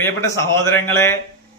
പ്രിയപ്പെട്ട സഹോദരങ്ങളെ,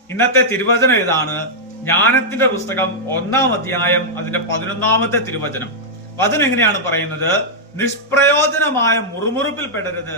ഇന്നത്തെ തിരുവചനം ഇതാണ്. ജ്ഞാനത്തിന്റെ പുസ്തകം 1-ാം അധ്യായം അതിന്റെ 11-ാമത്തെ തിരുവചനം. വചനം എങ്ങനെയാണ് പറയുന്നത്? നിഷ്പ്രയോജനമായ മുറുമുറുപ്പിൽ പെടരുത്,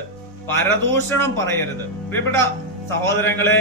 പരദൂഷണം പറയരുത്. പ്രിയപ്പെട്ട സഹോദരങ്ങളെ,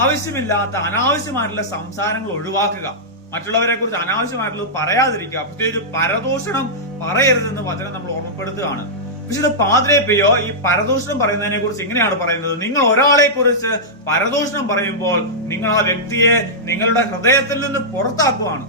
ആവശ്യമില്ലാത്ത അനാവശ്യമായിട്ടുള്ള സംസാരങ്ങൾ ഒഴിവാക്കുക. മറ്റുള്ളവരെ കുറിച്ച് അനാവശ്യമായിട്ടുള്ളത് പറയാതിരിക്കുക. പ്രത്യേകിച്ച് പരദൂഷണം പറയരുതെന്ന് വചനം നമ്മൾ ഓർമ്മപ്പെടുത്തുകയാണ്. വിശുദ്ധ പാദ്രേ പിയോ ഈ പരദൂഷണം പറയുന്നതിനെ കുറിച്ച് ഇങ്ങനെയാണ് പറയുന്നത്: നിങ്ങൾ ഒരാളെ കുറിച്ച് പരദൂഷണം പറയുമ്പോൾ നിങ്ങൾ ആ വ്യക്തിയെ നിങ്ങളുടെ ഹൃദയത്തിൽ നിന്ന് പുറത്താക്കുവാണ്.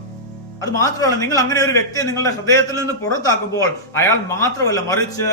അത് മാത്രമല്ല, നിങ്ങൾ അങ്ങനെ ഒരു വ്യക്തിയെ നിങ്ങളുടെ ഹൃദയത്തിൽ നിന്ന് പുറത്താക്കുമ്പോൾ അയാൾ മാത്രമല്ല, മറിച്ച്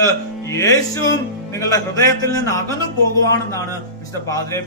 യേശുവും നിങ്ങളുടെ ഹൃദയത്തിൽ നിന്ന് അകന്നു പോകുവാണെന്നാണ് മിസ്റ്റർ പാദ്രേ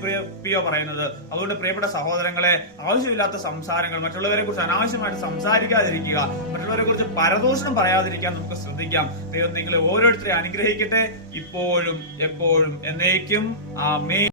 പിയോ പറയുന്നത്. അതുകൊണ്ട് പ്രിയപ്പെട്ട സഹോദരങ്ങളെ, ആവശ്യമില്ലാത്ത സംസാരങ്ങൾ, മറ്റുള്ളവരെ കുറിച്ച് അനാവശ്യമായിട്ട് സംസാരിക്കാതിരിക്കുക, മറ്റുള്ളവരെ കുറിച്ച് പരദൂഷണം പറയാതിരിക്കാൻ നമുക്ക് ശ്രദ്ധിക്കാം. ദൈവം നിങ്ങളെ ഓരോരുത്തരെയും അനുഗ്രഹിക്കട്ടെ, ഇപ്പോഴും എപ്പോഴും എന്നേക്കും. ആമേൻ.